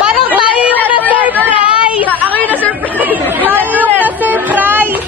Parang tayo yung na-surprise! Ako yung na-surprise! Tayo yung na-surprise!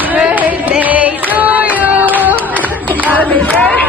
Birthday to you! Happy birthday!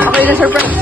Ako yung na-surprise.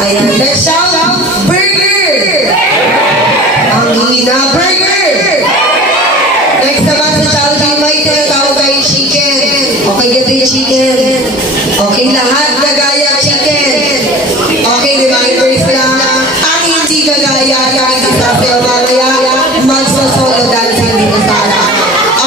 Ayan, next out, burger! Ang hina, burger! Next naman sa Jollibee, may tinatawag tayong chicken. Okay, ganito yung chicken. Okay, lahat nagaya chicken. Okay, reminders lang. Ang hindi nagaya, kahit isasayaw mamaya, magsosolo dancing dito sa ala.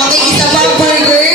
Okay, isa pa burger?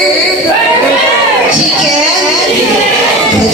Chicken?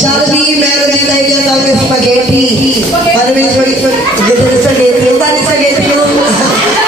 Sa Jollibee, meron din tayo tinatawag ng spaghetti. Paano ba yung spaghetti? Ganito yung spaghetti. Yung paano yung spaghetti yung...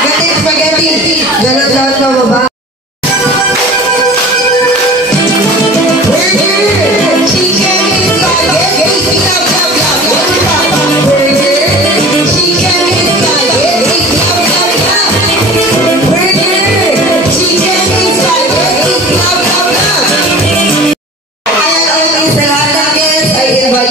Ganito yung spaghetti. Ganon dapat mababa.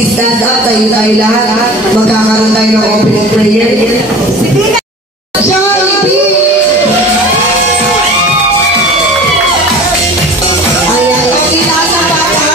Stand up, tayo lahat. Magkakaroon tayo ng opening prayer. Jollibee! Ayan, okay na sa bata.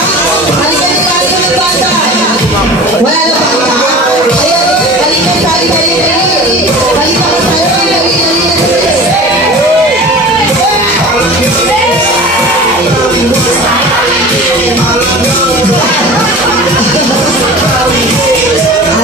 Halika na sa bata. Wala na bata. Ayan, halika sa tayo. Halika na tayo.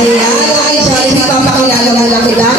Ayan, Jollibee, papakilala mo lang kita.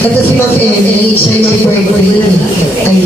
Ito si Ma'am Emily, siya yung birthday. Ayan.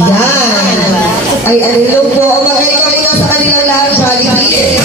Ay, hello po. Magay kami na sa kanilang lahat, Jollibee.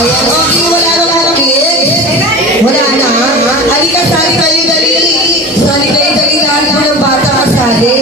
Ayan, okay, wala na mga kids. Wala na. Halika, sali tayo dali. Sali tayo dali lahat mo ng bata kasali.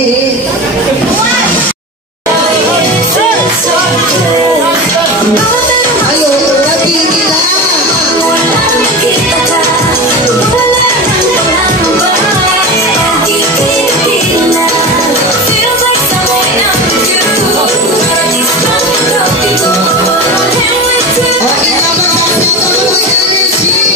Ayun, nabili na.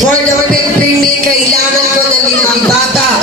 For the birthday, kailangan ko ng limang bata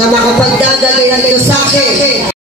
na makapagdadala nito sa akin.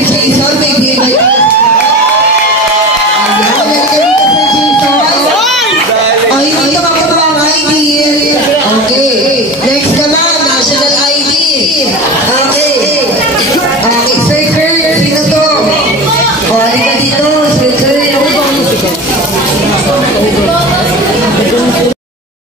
Jason, may bigay. Ayan, nalagay dito sa Jason. Ay, dito ka pa mga ID. Okay. Next naman, national ID. Okay. Okay, Sir Kurt, sino to? O, halika dito, Sir Kurt.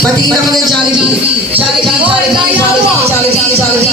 Patingin naman ng Jollibee. Jollibee.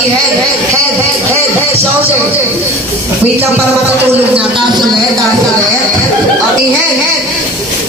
Head. Shoulder. Wait lang para matutulog na. Taas ulit. Okay, head.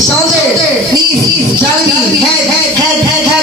Shoulder. Knees. Jollibee. Head. Cap. Head.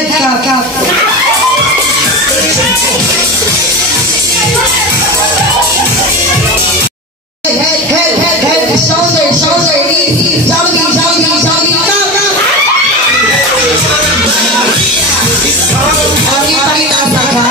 Shoulder. Knees. Jollibee. Okay, pakitasak ha?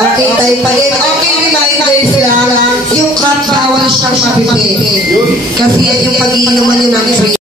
Okay, tayo pa rin. Okay, reminders lang. Yung cup, bawal siyang mapipi. Kasi yan yung pag-iinuman nyo ng free.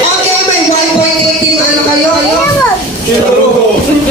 Okay, may 1.8 team. Ano kayo?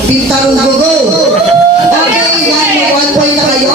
Pintarugo. Okay, 1 point na kayo?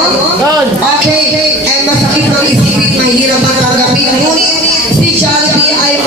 Okay, and masakit ng isipin, mahirap ang tanggapin. Ngunit si Jollibee ay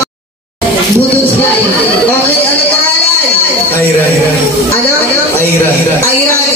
budos niya. Okay, ano pangalan? Ayran. Ano? Ayran.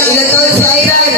Ilan taon si Ayran?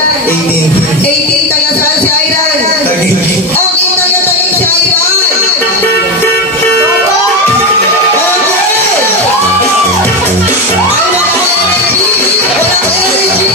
18 taga saan si Ayran? Okay, taga si Ayran. Okay. Wala energy.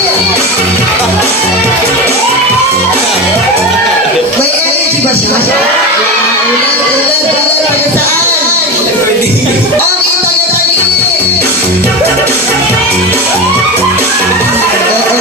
siya? Ulan, taga saan? Okay, taga-Taguig. Oo,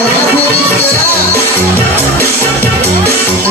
nakulit nila.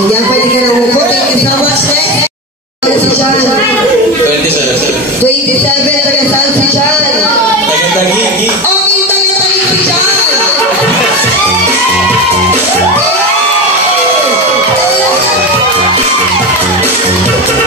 Ayan, pwede ka na umupo. Thank you so much, next. Si John. 27, taga saan si John? Taga-Taguig. Okay, taga-Taguig si John.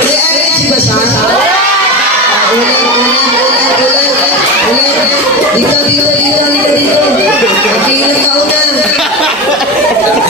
May energy ba siya? Ulan. Dito. Okay, ilang taon na?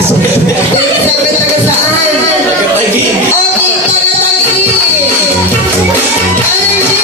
27, taga saan? Taga-Taguig. Okay, taga-Taguig. Energy!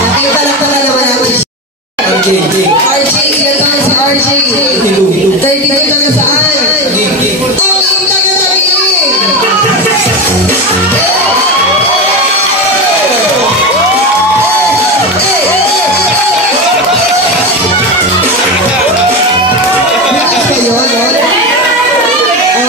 Okay, pala naman natin. RJ, ilan taon si RJ? 32, taga saan? Okay, taga-Taguig.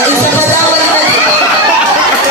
Isa pa daw,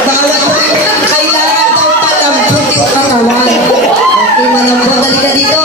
bawat kailangan daw palambot yung katawan. Okay, malambot. Halika dito.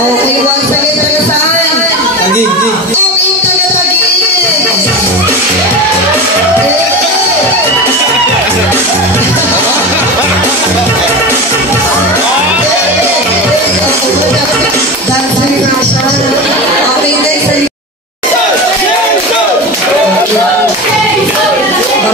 Okay, once again, taga saan? Taguig. Okay, taga-Taguig. Dancing na siya. Okay, next.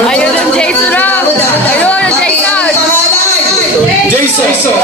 Ayun ang Jason Ram. Ayun ang Jason. Jason.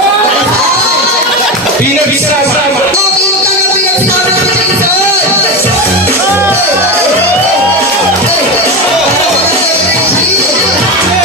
Pinag-isama. Okay, taga-Pinagsama si Jason.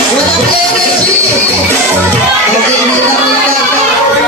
Walang energy. Okay,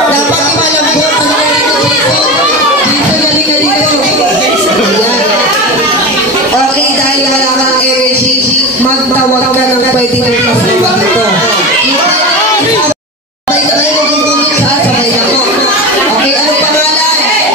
dapat malambot ang energy dito. Halika dito. Okay, dahil wala kang energy, magtawag ka ng pwede ng kasama dito. Sabay na kayo, magugulong sa sabay na ko. Okay, ano pangalan?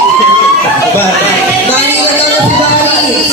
Bani na daw na si Bani.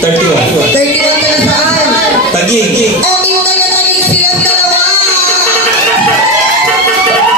31. 31 taga saan? Taguig. Okay, taga-Taguig silang dalawa.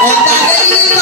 O, pagalingan.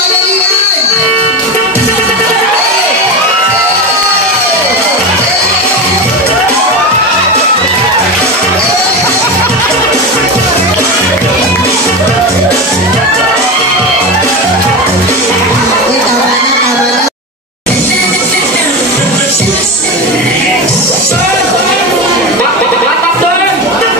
Okay, tama na.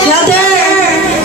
Mother,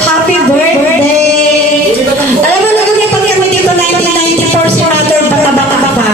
happy birthday! Alam mo, nagagipag kami dito 1994 si Mother, bata-bata pa.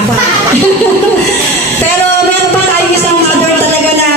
Pero meron pa tayo isang mother talaga na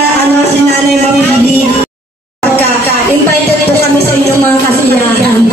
si Nanay Mapili. Invited po kami sa inyong mga kasiyahan.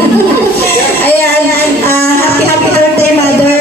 Ayan, happy birthday, Mother.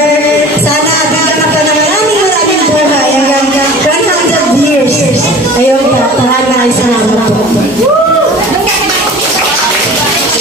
Sana bigyan ka pa ng maraming buhay hanggang 100 years. Ayun po, maraming salamat po.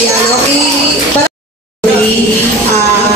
Ayan, okay.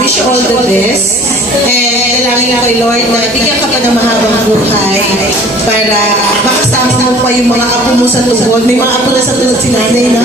Wish you all the best. And dalangin ko kay Lord na bigyan ka pa ng mahabang buhay para makasama mo pa yung mga apo mo sa tubod. May mga apo na sa tubod si nanay, no?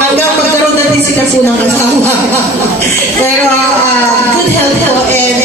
Hanggang magkaroon na din sila po ng asawa. Pero good health po and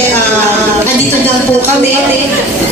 andito na po kami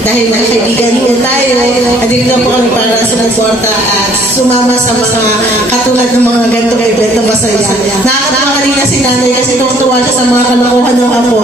dahil magkaibigan po tayo. Andito na po kami para sumuporta at sumama sa mga katulad ng mga ganito kay Beth na masaya. Nakakatawa kanina si nanay kasi tuwa siya sa mga kalokohan ng apo.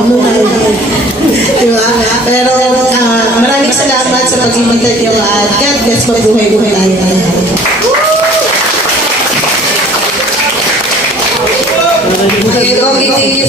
Diba? Pero maraming salamat sa pag-imitad niyo at God bless, magbuhay-buhay tayo. Okay.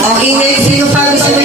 Okay, next. Sino pa gusto mo?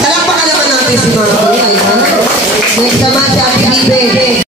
Palakpakan naman natin si Mama Kuya, ha? Next naman si Ate Bibe.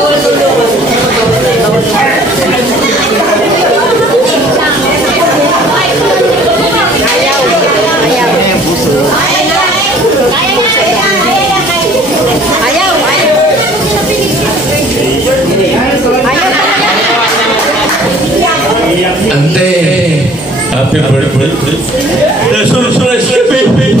nasulsulas ka, baby.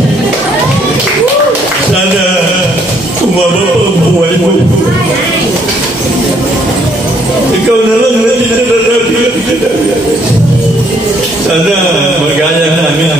Sana umaba pa ang buhay mo. Ikaw na lang natitira namin. Sana magaya namin.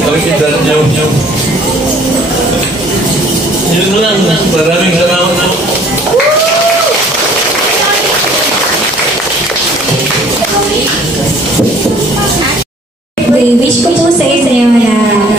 Nakikita niyo. Yun lang. Maraming salamat. Wish ko po sa inyo na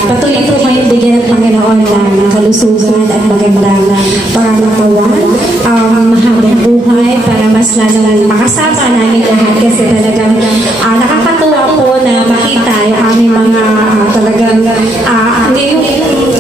patuloy po kayong bigyan ng Panginoon ng kalusugan at magandang pangangatawan, mahabang buhay para mas lalong makasama namin lahat kasi talagang nakakatuwa po na makita yung aming mga talagang yung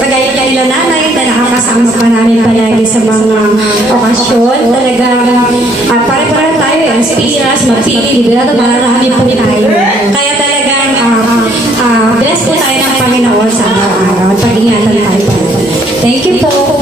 kagaya kay nanay na nakakasama pa namin palagi sa mga okasyon. Talagang pare-pare tayo, inspiras, magpili, marami po tayo. Kaya talagang bless po tayo ng Panginoon sa araw-araw at pag-ingatan tayo po. Thank you po.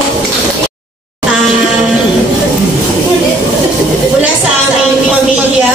Mula sa aming pamilya,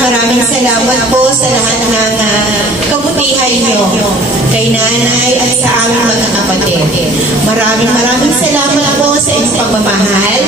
maraming salamat po sa lahat ng kabutihan nyo kay nanay at sa aming mga kapatid. Maraming salamat po sa inyong pagmamahal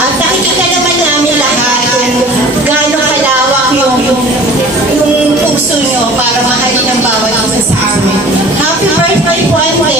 at nakikita naman namin lahat kung gaano kalawak yung puso nyo para mahalin ang bawat isa sa amin. Happy birthday po, ate!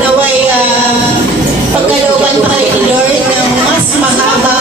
Naway pagkalooban pa kay Lord ng mas mahaba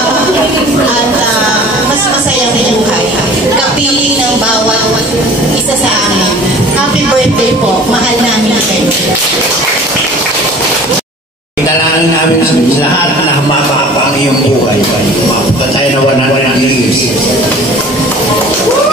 at mas masayang buhay. Kapiling ng bawat isa sa amin. Happy birthday po. Mahal namin kayo. Dalangin namin sa lahat na humaba pa ang iyong buhay. Patay na 100 years.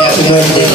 Happy birthday.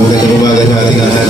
Magandang umaga sa ating lahat.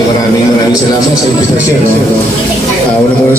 Maraming salamat sa imbitasyon. Una muna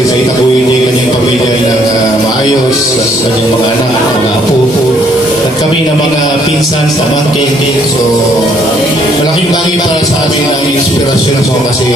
sa itakuin niya kanyang pamilya ng maayos, kanyang mga anak, mga apo, at kami na mga pinsan, pamangkin. So, malaking bagay para sa amin ang inspirasyon mo kasi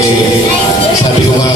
sabi ko nga,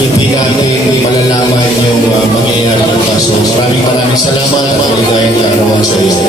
hindi natin malalaman yung mangyayari bukas. So, maraming salamat at maligayang kaarawan sa iyo.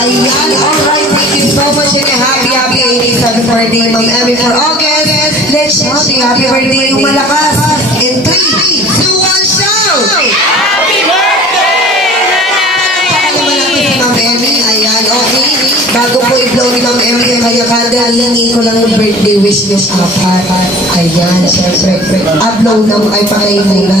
birthday, Ma'am Emmy, for August. Let's shout happy birthday ng malakas. In 3, 2, 1, shout! Happy birthday, Nanay! Pakalaman natin si Ma'am Emmy. Ayan, okay. Bago po i-blow ni Ma'am Emmy kaya kada hihingi ko lang yung birthday wish niyo sa apat. Ayan, syempre. Blow na, ay pakain muna.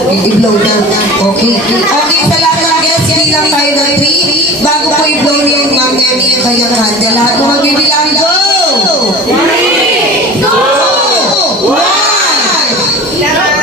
Okay, i-blow na. Okay. Okay, sa lahat ng guests, bilang tayo ng 3. Bago ko i-blow niyo yung Ma'am Emmy yung kanyang candle. Lahat mo magbibilang, go! 3, 2, 1! Yay!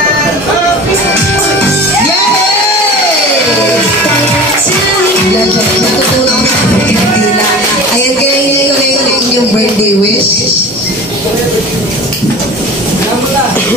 Natutulong na po nila. Ayan, kaya yung birthday wish.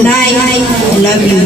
Nay, I love you.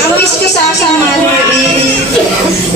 Ang wish ko sa aking mother is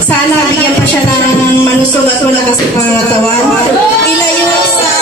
sana bigyan pa siya ng malusog at malakas sa pangatawan. Ilayo sa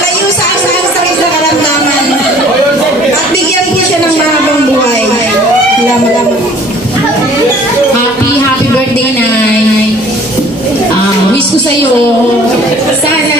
aking sakit na karamdaman. At bigyan po siya ng mahabang buhay. Salamat. Happy birthday, Nay. Wish ko sa'yo, sana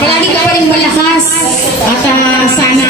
palagi ka pa rin malakas. At sana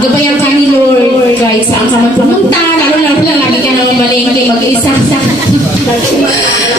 gabayan ka ni Lord kahit saan ka man pumunta. Lalo lagi ka naman maling mag-isa.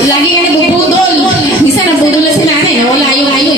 Lagi ka nagbubudol. Minsan nabudol na si nanay. Nawala yung mga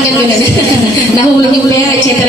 ganyan. Nahulog yung pera, etc.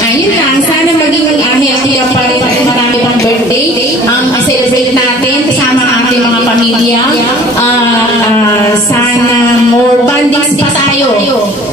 Ayun lang. Sana maging healthy ka pa rin. Marami pang birthday. I-celebrate natin kasama ang ating mga pamilya. Sana more bandings pa tayo.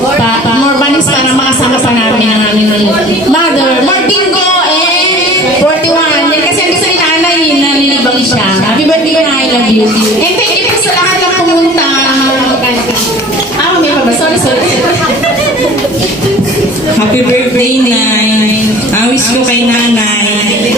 More bandings para makasama pa namin ang aming mother. More bingo and 41. Yan kasi ang gusto ni nanay, nalilibang siya. Happy birthday, I love you. And thank you po sa lahat ng pumunta. May pa ba? Sorry. Happy birthday, Nay. Wish ko kay nanay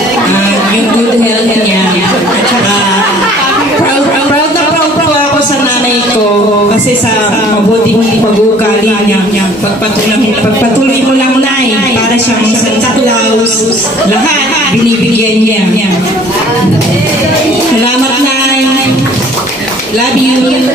yung good health niya. At saka, proud na proud po ako sa nanay ko kasi sa mabuting pag-uugali niya. Pagpatuloy mo lang, Nay, para siyang Santa Claus. Lahat binibigyan niya. Salamat, Nay. Love you.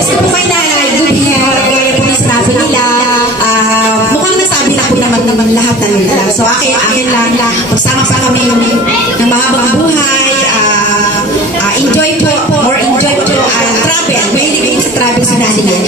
Gusto po kay nanay, good health, kaya po sinabi nila, mukhang nasabi na po naman lahat na nila. So akin lang, pagsama pa kami ng mahabang buhay, enjoy po, travel, mahilig sa travel si nanay yan.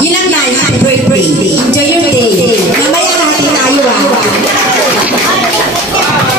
Yun lang na, happy birthday, enjoy your day. Mamaya natin tayo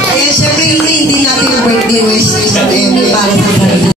Kaya syempre hindi natin yung birthday wish sa Emmy para sa sarili.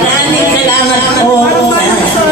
Maraming salamat po sa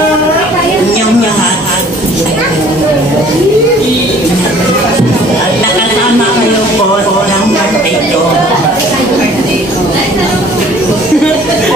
inyong lahat. At nakasama kayo po ng birthday ko.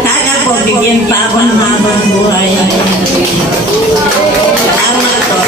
Sana po bigyan pa ako ng habang buhay. Salamat po.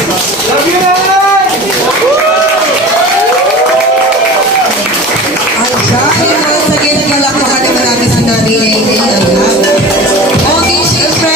Okay, syempre,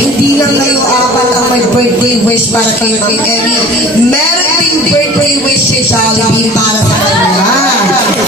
hindi lang kayo apat ang may birthday wish para kay Ma'am Emmy. Meron din birthday wish si Jollibee para sa kanya.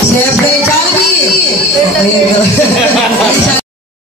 Syempre, Jollibee!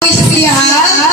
Wish niya, ha?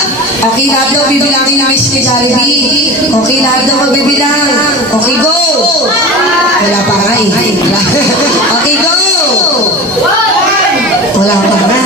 Okay, lahat daw bibilangin na wish ni Jollibee. Okay, lahat daw magbibilang. Okay, go! Wala pa nga eh. Okay, go! Wala pa nga.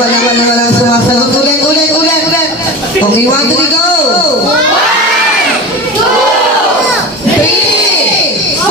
Wala sumasagot. Ulit. Okay, 1, 2, go! 1, 2, 3, 4, 5.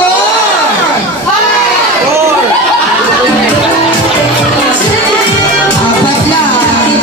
Apat lang.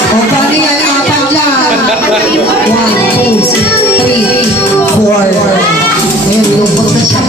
O pari yan, apat lang. 1, 2, 3, 4. Ayun, lubog na siya.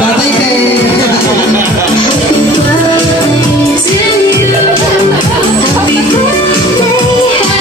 Bye-bye, Ben.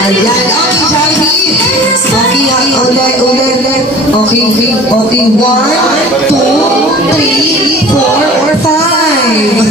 Ayan, okay, Jollibee. Okay, ulit. Okay, 1, 2, 3, 4, or 5.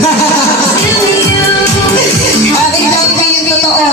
Okay, Jollibee, yung totoo.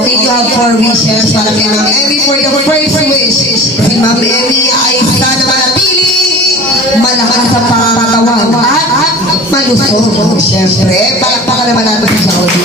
Okay, you have 4 wishes para kay Ma'am Emmy for the first wish. Si Ma'am Emmy ay sana manatili, malakas sa pangatawan at malusog. Siyempre, palakpakan naman natin sa Saudi.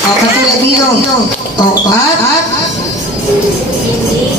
At At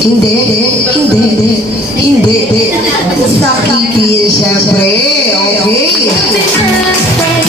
hindi. Sakitin, syempre.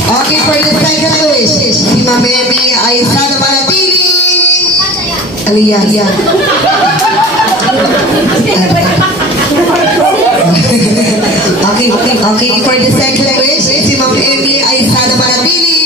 Okay, for the second wish, si Ma'am Emmy ay sana manatili. Ano yan? Okay, for the second wish, si Ma'am Emmy ay sana manatili.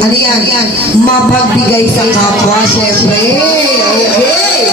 Ano yan? Mapagbigay sa kapwa, syempre. Okay.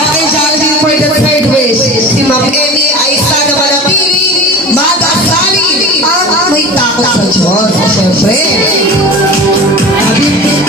Okay, Charlie, for the third wish, si Ma'am Emmy ay sana manatili, mag-asali, at may takot sa Diyos, syempre.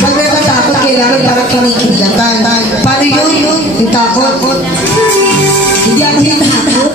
Pag may matakot, kailangan para kinikilatan. Paano yun? Yung takot? Hindi ako hinatakot.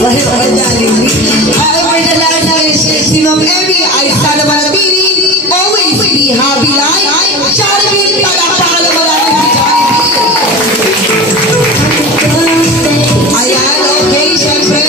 Okay, for the last wish, si Ma'am Emmy ay sana manatili, always be happy life. Jollibee, palakpakan naman natin si Jollibee. Ayan, okay, syempre.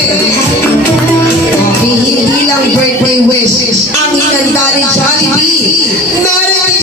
Okay, hindi lang birthday wish ang hinanda ni Jollibee. Meron